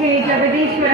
ಹೇ ಜಗದೀಶ್ವರ,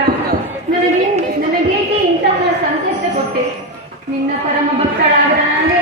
ನನಗೇಕೆ ಇಂತಹ ಸಂಕಷ್ಟ ಕೊಟ್ಟೆ? ನಿನ್ನ ಪರಮ ಭಕ್ತಳಾದ ನನಗೆ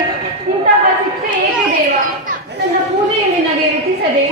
ಇಂತಹ ಶಿಕ್ಷೆ ಏಕೆ ದೇವ? ನನ್ನ ಪೂಜೆಯು ನಿನಗೆ ರುಚಿಸದೆ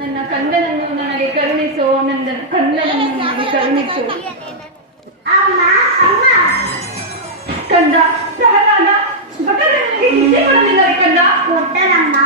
ನನ್ನ ಕಂದನನ್ನು ನನಗೆ ಕರುಣಿಸೋ, ನನ್ನ ಕಂದನನ್ನು ನನಗೆ ಕರುಣಿಸು. ಕಂದ ಸಹನಾದ ಭಟರನಿಗೆ ನಿದ್ದೆ ಬರಲಿಲ್ಲವೇ ಕಂದ? ಕೊಟ್ಟನಮ್ಮ.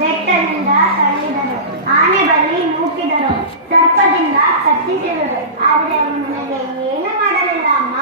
ಬೆಟ್ಟದಿಂದ ತಳ್ಳಿದರು, ಆನೆ ಬಲಿ ನೂಕಿದರು, ಸರ್ಪದಿಂದ ಕತ್ತಿಸಿದರು, ಆದರೆ ಅವನು ನನಗೆ ಏನು ಮಾಡಲಿಲ್ಲ ಅಮ್ಮ.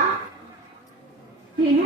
ಏನು?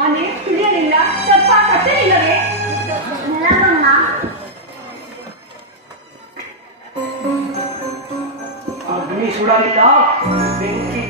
ಆನೆ ತುಳಿಯಲಿಲ್ಲ, ಸರ್ಪ ಕತ್ತಲಿಲ್ಲವೇ? ಇಲ್ಲವಮ್ಮ. ಅಗ್ನಿ ಸುಡಲಿಲ್ಲ, ಬೆಂಕಿ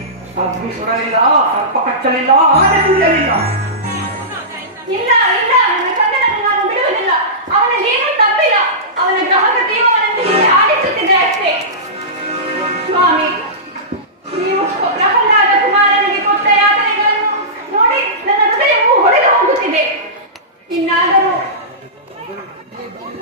ಅಗ್ನಿ ಸುಡಲಿಲ್ಲ, ಸರ್ಪ ಕಚ್ಚಲಿಲ್ಲ, ಆನೆ ತುಳಿಯಲಿಲ್ಲ. ಇಲ್ಲ ಇಲ್ಲ, ನನ್ನ ಕಂದನನ್ನು ನಾನು ಬಿಡುವುದಿಲ್ಲ. ಅವನಿಗೇನು ತಪ್ಪಿಲ್ಲ. ಅವನ ಗ್ರಹಗತಿ ಅವನನ್ನು ಹೀಗೆ ಆಡಿಸುತ್ತಿದೆ ಅಷ್ಟೇ. ಸ್ವಾಮಿ, ನೀವು ಪ್ರಹ್ಲಾದ ಕುಮಾರನಿಗೆ ಕೊಟ್ಟ ಯಾತನೆಗಳನ್ನು ನೋಡಿ ನನ್ನ ಹೃದಯವು ಹೊಡೆದು ಹೋಗುತ್ತಿದೆ. ಇನ್ನಾದರೂ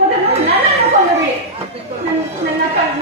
ಮೊದಲು ನನ್ನನ್ನು ಕೊಲ್ಲಬೇಡಿ.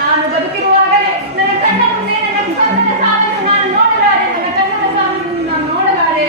ನಾನು ಬದುಕಿರುವಾಗಲೇ ನನ್ನ ಕಣ್ಣ ಮುಂದೆ ನನ್ನ ಕಂದನ ಸಾವನ್ನು ನಾನು ನೋಡಲಾರೆ. ನನ್ನ ಕನ್ನಡ ಸಾವನ್ನು ನಾನು ನೋಡಲಾರೆ.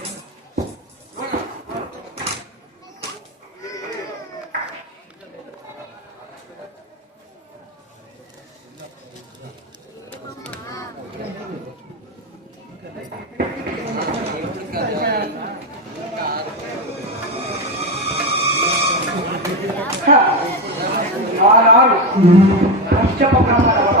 ಕಶ್ಯಪ ಬ್ರಹ್ಮನ ವರ,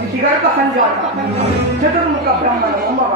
ಋಷಿಗರ್ಭ ಸಂಜಾತ, ಚತುರ್ಮುಖ ಬ್ರಹ್ಮನ ಮೊಮ್ಮಗ.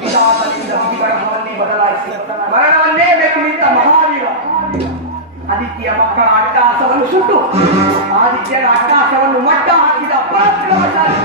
ಪಿತಾತನಿಂದ ವಿಗ್ರಹವನ್ನೇ ಬದಲಾಯಿಸಿ ಮರಣವನ್ನೇ ಬೆಕ್ಕಿನಿಂದ ಮಹಾವೀರ. ಆದಿತ್ಯ ಮಕ್ಕಳ ಅಟ್ಟಹಾಸವನ್ನು ಸುಟ್ಟು ಆದಿತ್ಯನ ಅಟ್ಟಹಾಸವನ್ನು ಮಟ್ಟ ಹಾಕಿದ ಪರಾಕ್ರಮಶಾಲಿ.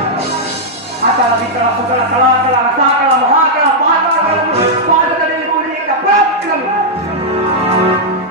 ಅತಳ ವಿತಳ ಸುತಳ ಕಲಾಕಳ ರಸಾಕಳ ಮಹಾಕಳ ಪಾತಾಳಗಳನ್ನು ಪಾದದಲ್ಲಿ ಉಳಿದ ಪರಾಕ್ರಮ.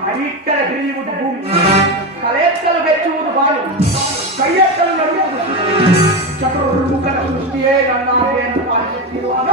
ಅಡಿಟ್ಟರೆ ಹಿರಿಯುವುದು ಭೂಮಿ, ತಲೆತ್ತಲು ಬೆಚ್ಚುವುದು ಬಾಳು, ಕೈಯೆತ್ತಲು ನಡುವುದು ಚತುರ್ಮುಖನ ಸೃಷ್ಟಿಯೇ ನನ್ನ ಆಸೆಯನ್ನು ಪಾಲಿಸುತ್ತಿರುವಾಗ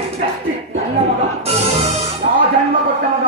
ಎಷ್ಟೇ ನನ್ನ ಮಗ, ಆ ಜನ್ಮ ಕೊಟ್ಟ ಮಗ,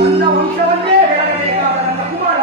ನನ್ನ ವಂಶವನ್ನೇ ಬೆಳಗಬೇಕಾದ ನನ್ನ ಕುಮಾರ,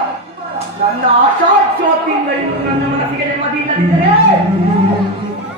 ನನ್ನ ಆಶಾಜ್ಯೋತಿಯಿಂದ ಇಂದು ನನ್ನ ಮನಸ್ಸಿಗೆ ನೆಮ್ಮದಿ ಇಲ್ಲದಿದ್ದರೆ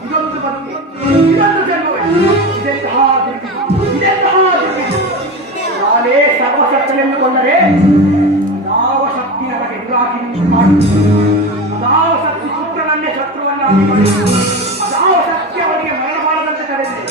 ಇದೊಂದು ಬದುಕು, ಇದೊಂದು ಜನ್ಮವೇ, ಇದೆಂತಹ ದುರ್ಗಿ, ಇದೆಂತಹ ದುರ್ಗಿ. ನಾನೇ ಸರ್ವಶಕ್ತನೆಂದುಕೊಂಡರೆ ಯಾವ ಶಕ್ತಿ ನನಗೆ ಎದುರಾಗಿ ಮಾಡಿ, ಅದಾವ ಶಕ್ತಿ ಶುಕ್ರನನ್ನೇ ಶತ್ರುವನ್ನಾಗಿ ಮಾಡಿ, ಅದಾವ ಶಕ್ತಿ ಅವನಿಗೆ ಮರಣ ಮಾಡದಂತೆ ತಡೆದಿದೆ,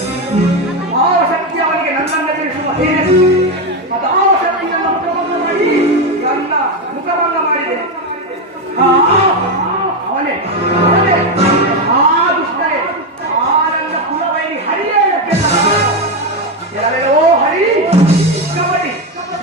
ಯಾವ ಶಕ್ತಿ ಅವನಿಗೆ ನನ್ನನ್ನು ತಿಳಿಸುವ ಹೇಗೆ, ಅದಾವ ಶಕ್ತಿಯನ್ನು ಮುಖಭಂಗ ಮಾಡಿ ನನ್ನ ಮುಖಭಂಗ ಮಾಡಿದೆ. ಅವನೇ ಅವನೇ ಆ ದುಷ್ಟರೇ, ಆ ನನ್ನ ಕುಲವೈರಿ ಹರಿಯೇ ಎಲ್ಲೋ ಹರಿ ಕಬಡ್ಡಿ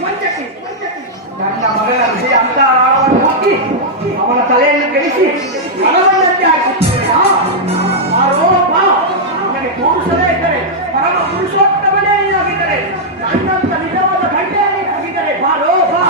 ಮಂಚಕಿ ನನ್ನ ಮಗನ ಹೃದಯ ಅಂತರಾಳವನ್ನು ಹಾಕಿ ಅವನ ತಲೆಯನ್ನು ಕೆಡಿಸಿ ಹಣವನ್ನಂತೆ ಹಾಕುತ್ತೀರಾ? ಆರೋಪ ನನಗೆ ತೋರಿಸಲೇ ಇದ್ದರೆ, ಪರಮ ಪುರುಷೋತ್ತಮನೇ ಆಗಿದ್ದರೆ, ನನ್ನಂತ ನಿಜವಾದ ಗಂಟೆಯೇ ಆಗಿದ್ದರೆ ಬಾರೋ ಬಾ,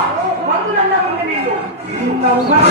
ಬಂದು ನನ್ನ ಮುಂದೆ ನಿಲ್ಲು. ನಿನ್ನ ಉಪರ